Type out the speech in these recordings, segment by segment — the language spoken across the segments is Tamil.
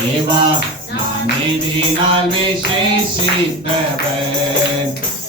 தேவா நான் எதினால் விசேஷித்தவன்,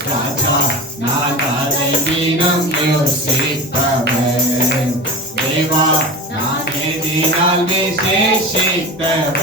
ராஜா நான் அதை தினம் யோசிப்பவன். தேவா நான் எதினால் விசேஷித்தவன்,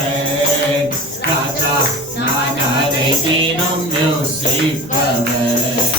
ராஜா நான் அதை தினம் யோசிப்பவன்.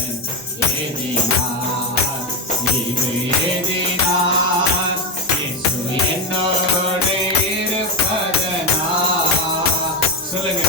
எதினால் இது எதினால் இயேசு என்னோடு இருப்பதனால். சொல்லுங்க.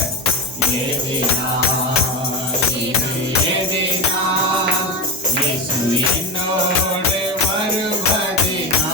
எதினால் இது எதினால் இயேசு என்னோடு வருவதினால்.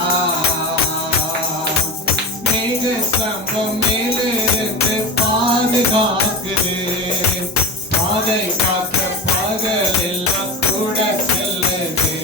மேக ஸ்தம்பம் மேலிருந்து பாதுகாக்குது, பாதை காக்க பகலெல்லாம் கூட செல்லுது.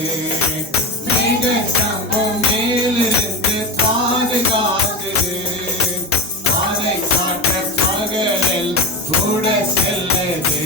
மேக ஸ்தம்பம் மேலிருந்து பாதுகாக்குது, பாதை காக்க பகலில் கூட செல்லுது.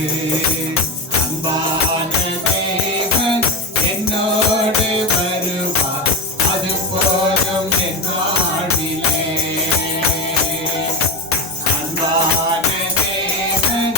அன்பான தேவன் என்னோடு வருவார், அது போதும் என் வாழ்விலே. அன்பான தேவன்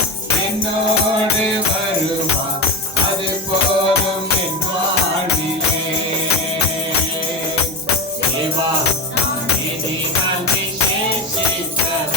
என்னோடு வருவார், அது போதும் என் வாழ்விலே. தேவா நான் எதினால் விசேஷித்தவன்,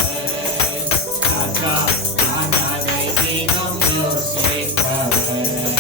ராஜா நான் அதை தினம் யோசிப்பவன்.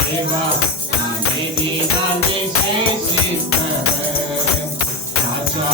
தேவா நான் எதினால் விசேஷித்தவன், ராஜா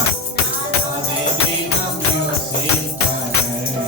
அதை தினம் யோசிப்பவன்.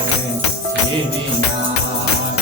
எதினால்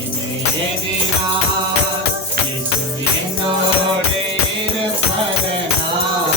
இது எதினால் இயேசு என்னோடு இருப்பதனால்.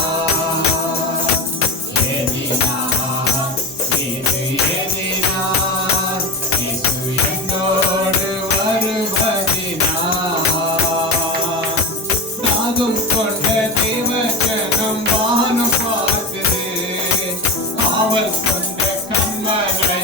எதினால் இது எதினால் இயேசு என்னோடு வருவதினால். நாகம் கொண்ட தேவஜனம் வானம் பார்க்குது, காவல் கொண்ட கண்மலை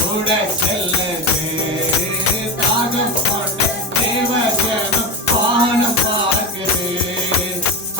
கூட செல்லுது. தாகம் கொண்ட தேவஜனம் வானம் பார்க்குது,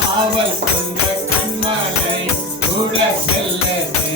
காவல் கொண்ட கண்மலை கூட செல்லுது.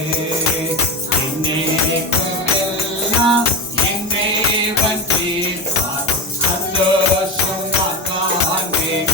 என்னைக்கும் எல்லாம் என் தேவன் தீர்ப்பார், சந்தோஷம் நான் காண்கிறேன்.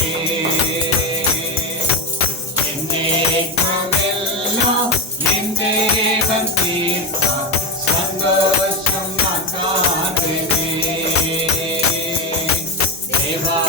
என்னைக்கும் எல்லாம் என் தேவன் தீர்ப்பார், சந்தோஷம் நான் காண்கிறேன். தேவா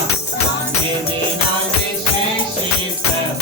நான் எதினால் விசேஷித்தவன்,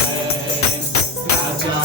ராஜா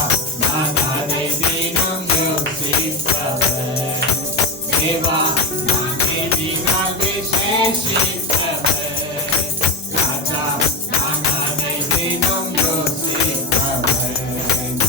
நான் அதை தினம் யோசிப்பவன். தேவா நான் எதினால் விசேஷித்தவன், ராஜா நான் அதை தினம் யோசிப்பவன்.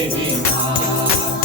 எதினால்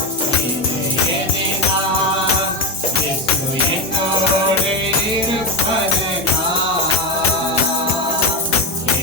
இது எதினால் இயேசு என்னோடு இருப்பதனால்.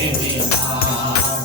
எதினால்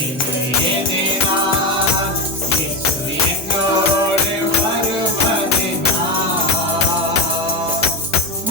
இது எதினால் இயேசு என்னோடு வருவதினால்.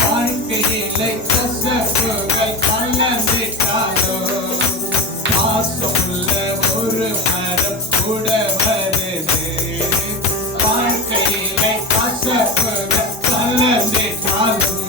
வாழ்க்கையிலே கசப்புகள் கலந்திட்டாலும் பாசமுள்ள ஒரு மரம் கூட வருது. வாழ்க்கையிலே கசப்புகள் கலந்திட்டாலும்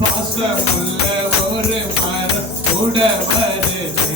பாசமுள்ள ஒரு மரம் கூட வருது.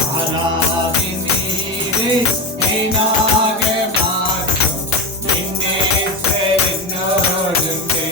மாறாவின் நீரே வீணாக மாற்றும் என் நேசர் என்னோடுண்டே.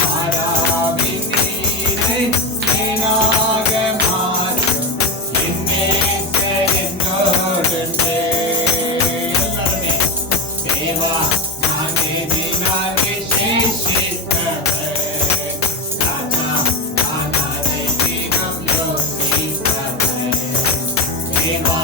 மாறாவின் நீரே வீணாக மாற்றும் என் நேசர் என்னோடுண்டே. எல்லாருமே தேவா நான் எதினால் விசேஷித்தவன், ராஜா நான் அதை தினம் யோசிப்பவன். தேவா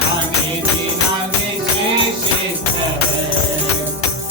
நான் எதினால் விசேஷித்தவன்,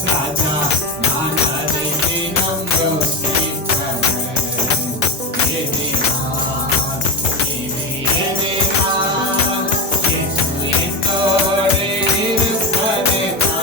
ராஜா நான் அதை தினம் யோசிப்பவன். எதினால் இது எதினால் இயேசு என்னோடு இருப்பதனால்.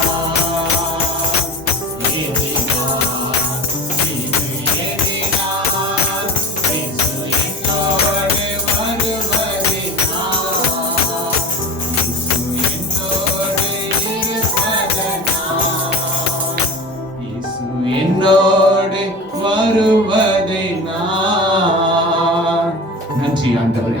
வருவதை நான். நன்றி ஆண்டவரே,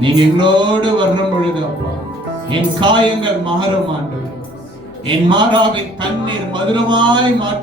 நீங்க எங்களோடு வரும் பொழுது அப்பா என் காயங்கள் மாறும் ஆண்டவரே. என் மாறாவின் தண்ணீர் மதுரமாய் மாற்று.